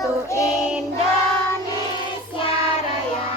untuk Indonesia Raya.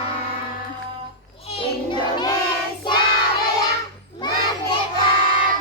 Indonesia Raya, merdeka,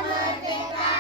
merdeka,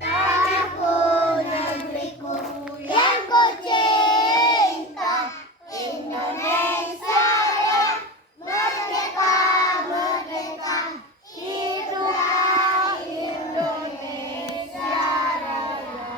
tanahku, negeriku yang ku cinta. Indonesia Raya, merdeka, merdeka, hiduplah Indonesia Raya.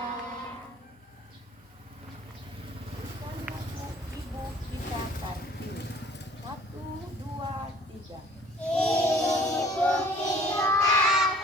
Ibu kita Kartini. 1, 2, 3. Ibu kita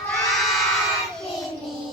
Kartini,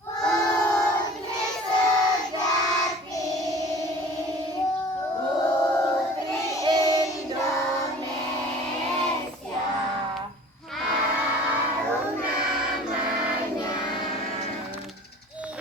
putri sejati, putri Indonesia, harum namanya.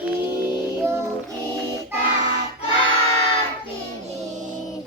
Ibu kita Kartini,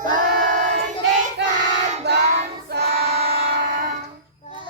pendekar bangsa,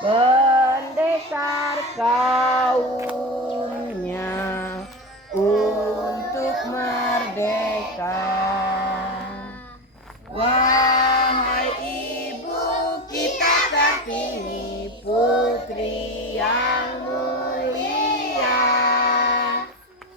pendekar kaumnya untuk merdeka. Wahai ibu kita Kartini, putri yang mulia,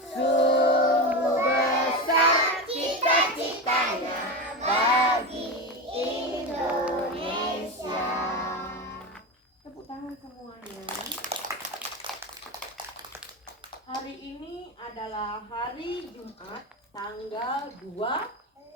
sungguh besar cita-citanya bagi Indonesia. Tepuk tangan semuanya. Hari ini adalah hari Jumat tanggal 2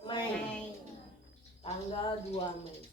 Mei. Tanggal 2 Mei.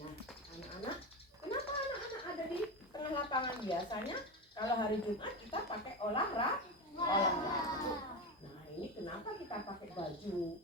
Nah, anak-anak, kenapa anak-anak ada di tengah lapangan? Biasanya kalau hari Jumat kita pakai olahraga. Nah, ini kenapa kita pakai baju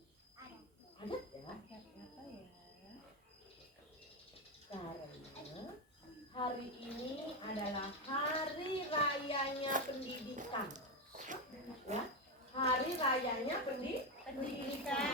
adat ya? Karena hari ini adalah hari rayanya pendidikan. Ya, hari rayanya pendidikan.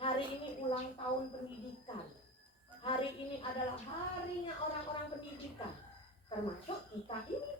Hari ini ulang tahun pendidikan. Hari ini adalah harinya orang-orang pendidikan. Termasuk kita ini.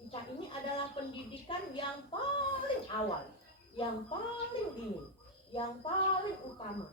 Kita ini adalah pendidikan yang paling awal, yang paling dini, yang paling utama,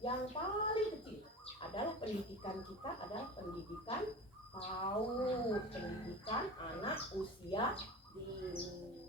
yang paling kecil. Adalah pendidikan kita adalah pendidikan PAUD, pendidikan anak usia dini.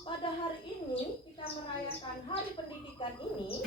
Pada hari ini kita merayakan hari pendidikan ini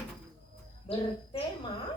bertema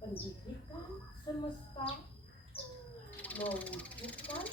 pendidikan semesta mewujudkan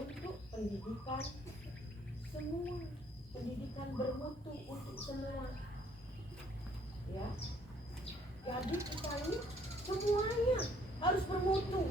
untuk pendidikan semua, pendidikan bermutu untuk semua. Ya, jadi kita ini semuanya harus bermutu,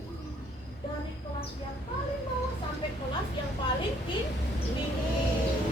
dari kelas yang paling bawah sampai kelas yang paling tinggi.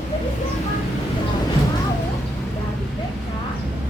Jadi siapa? Dari PAUD, dari TK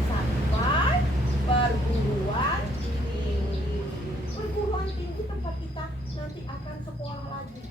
sampai perguruan tinggi. Perguruan tinggi tempat kita nanti akan sekolah lagi.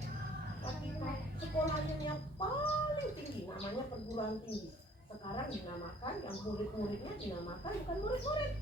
Tapi sekolahnya yang paling tinggi namanya perguruan tinggi. Sekarang dinamakan, yang murid-muridnya dinamakan bukan murid-murid,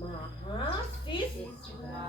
mahasiswa.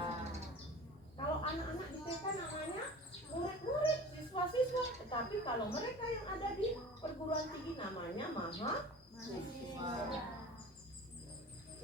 Kalau anak-anak di TK namanya murid-murid, siswa-siswa. Tetapi kalau mereka yang ada di perguruan tinggi namanya mahasiswa.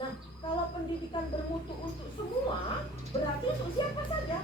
Nah, kalau pendidikan bermutu untuk semua, berarti untuk siapa saja?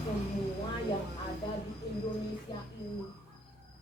Semua yang ada di Indonesia ini.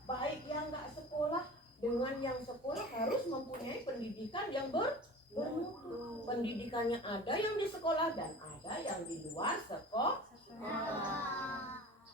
Baik yang nggak sekolah dengan yang sekolah harus mempunyai pendidikan yang bermutu. Pendidikannya ada yang di sekolah dan ada yang di luar sekolah.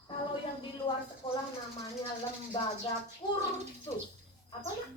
Kalau yang di luar sekolah namanya lembaga kursus. Apa nak?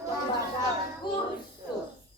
Lembaga kursus.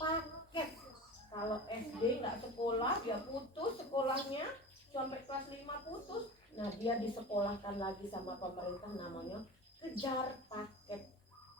Paket. Kalau SD nggak sekolah, dia putus sekolahnya sampai kelas 5 putus. Nah, dia disekolahkan lagi sama pemerintah namanya kejar paket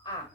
A.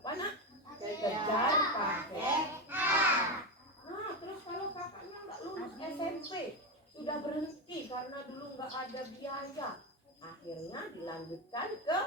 Apa nak? Kejar paket A. Nah, terus kalau kakaknya nggak lulus SMP, sudah berhenti karena dulu nggak ada biaya, akhirnya dilanjutkan ke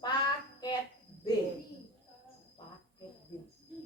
paket B. Paket B,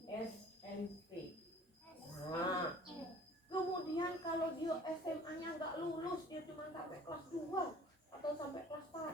SMP. Nah, kemudian kalau kalau dia SMA-nya nggak lulus, dia cuma sampai kelas 2 atau sampai kelas 1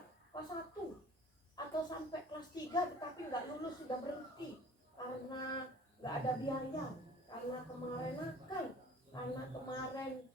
atau sampai kelas 3 tetapi nggak lulus, sudah berhenti karena nggak ada biaya, karena kemarin nakal, karena kemarin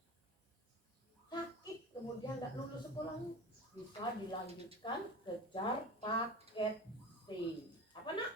sakit, kemudian nggak lulus sekolahnya, bisa dilanjutkan kejar paket C. Apa nak?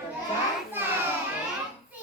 Kejar paket C.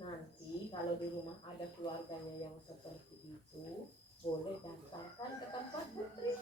Nanti kalau di rumah ada keluarganya yang seperti itu, boleh daftarkan ke tempat Putri.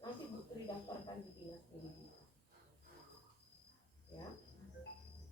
Nanti Putri daftarkan di dinas pendidikan. Ya.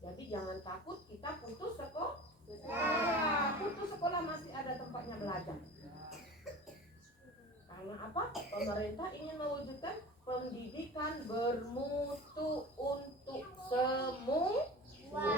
Jadi jangan takut kita putus sekolah. Putus sekolah masih ada tempatnya belajar. Karena apa? Pemerintah ingin mewujudkan pendidikan bermutu untuk semua.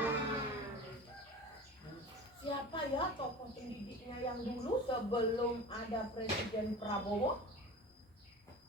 Siapa ya tokoh pendidiknya yang dulu sebelum ada Presiden Prabowo?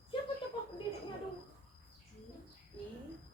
Siapa tokoh pendidiknya dulu?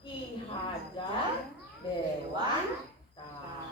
Ki Hajar Dewantara.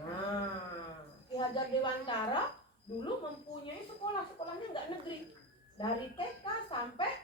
Nah, Ki Hajar Dewantara dulu mempunyai sekolahnya nggak negeri, dari TK sampai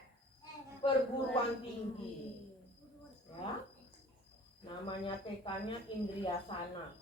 perguruan tinggi. Ya, namanya TK-nya Indriasana.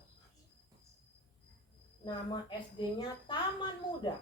Nama SD-nya Taman Muda.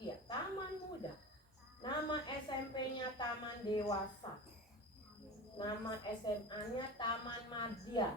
Iya, Taman Muda. Nama SMP-nya Taman Dewasa. Nama SMA-nya Taman Madya.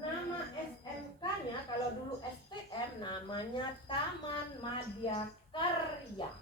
Nama SMK-nya kalau dulu STM namanya Taman Madya Karya.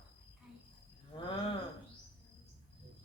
Nah,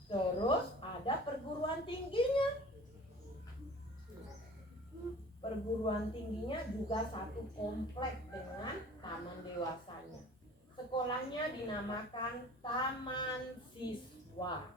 terus ada perguruan tingginya. Perguruan tingginya juga satu komplek dengan Taman Dewasanya. Sekolahnya dinamakan Taman Siswa.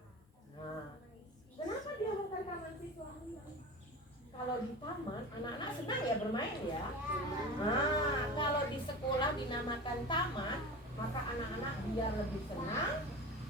Nah, kenapa dia bukan Taman Siswa? Kalau di taman, anak-anak senang ya bermain ya. Nah, kalau di sekolah dinamakan taman, maka anak-anak biar lebih senang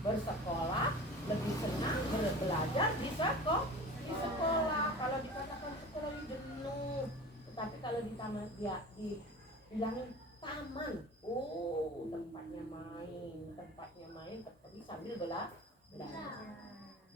bersekolah, lebih senang belajar di sekolah. Kalau dikatakan sekolah ini jenuh, tetapi kalau di taman dia dibilangin taman, oh tempatnya main, tapi sambil belajar.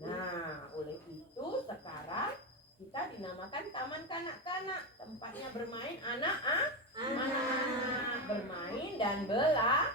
Nah, oleh itu sekarang kita dinamakan taman kanak-kanak, tempatnya bermain anak-anak, bermain dan belajar.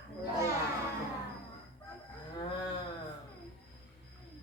Nah,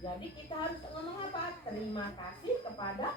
jadi kita harus ngomong apa? Terima kasih kepada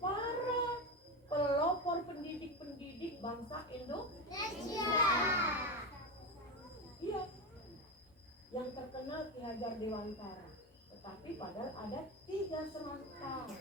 para pelopor pendidik bangsa Indonesia. Iya, yang terkenal Ki Hajar Dewantara. Tetapi padahal ada 3 serangkai.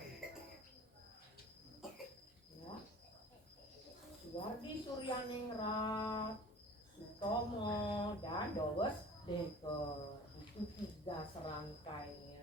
Ya, Suwardi Suryaningrat, Sutomo, dan Dowes Dekker. Itu 3 serangkainya.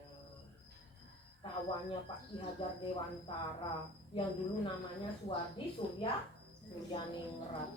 Kawannya Pak Ki Hajar Dewantara yang dulu namanya Suwardi Suryaningrat.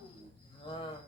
Nah,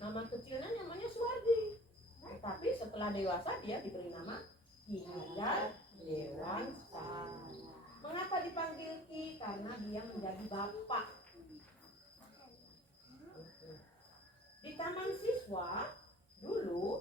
nama kecilnya namanya Suwardi. Tapi setelah dewasa dia diberi nama Ki Hajar Dewantara. Mengapa dipanggil Ki? Karena dia menjadi bapak. Di taman siswa dulu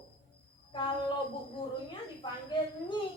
kalau bu gurunya dipanggil Nyi.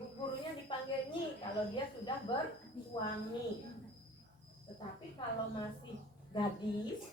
Bu gurunya dipanggil Nyi kalau dia sudah bersuami. Tetapi kalau masih gadis,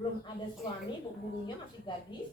belum ada suami, bu gurunya masih gadis,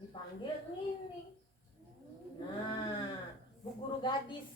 dipanggil Nini. Nah, bu guru gadis.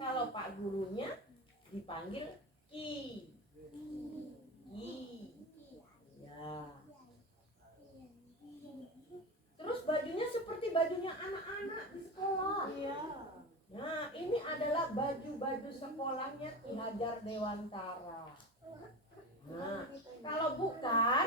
Kalau pak gurunya dipanggil Ki. Ya. Terus bajunya seperti bajunya anak-anak di sekolah. Iya. Nah, ini adalah baju-baju sekolahnya Ki Hajar Dewantara. Nah, kalau bukan,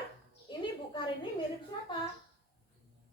ini bukan ini mirip siapa?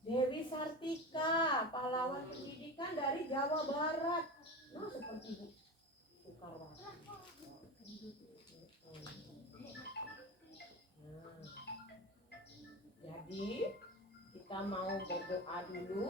Dewi Sartika, pahlawan pendidikan dari Jawa Barat. Nah, seperti Bu Soekarwati. Nah, jadi kita mau berdoa dulu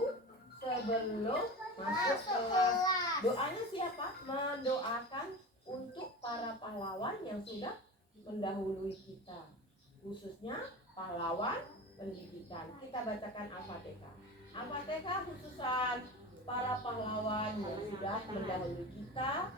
sebelum masuk kelas. Doanya siapa? Mendoakan untuk para pahlawan yang sudah mendahului kita, khususnya pahlawan pendidikan. Kita bacakan Al-Fatihah. Al-Fatihah khususan para pahlawan yang sudah mendahului kita,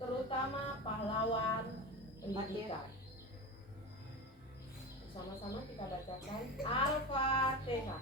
terutama pahlawan pendidikan. Sama-sama kita bacakan Al-Fatihah.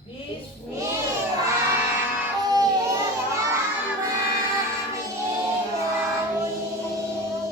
Bismillahirrahmanirrahim.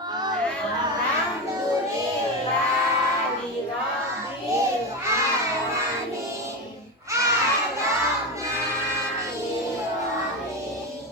Alhamdulillahirabbil alamin. Ar-Rahmanirrahim.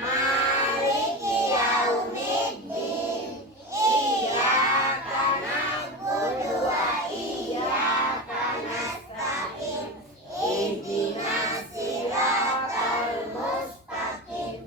Maliki yaumiddin. Iyyaka na'budu wa iyyaka nasta'in. Ihdinas siratal mustaqim.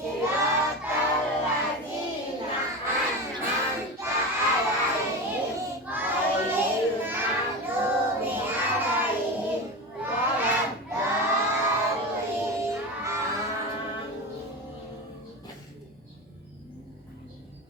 Siratal ladzina an'amta 'alaihim ghairil maghdubi 'alaihim waladdallin. Amin.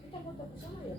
Kita foto bersama ya.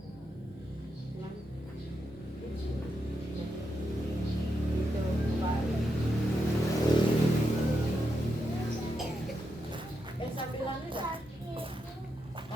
Sambilannya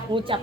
ucap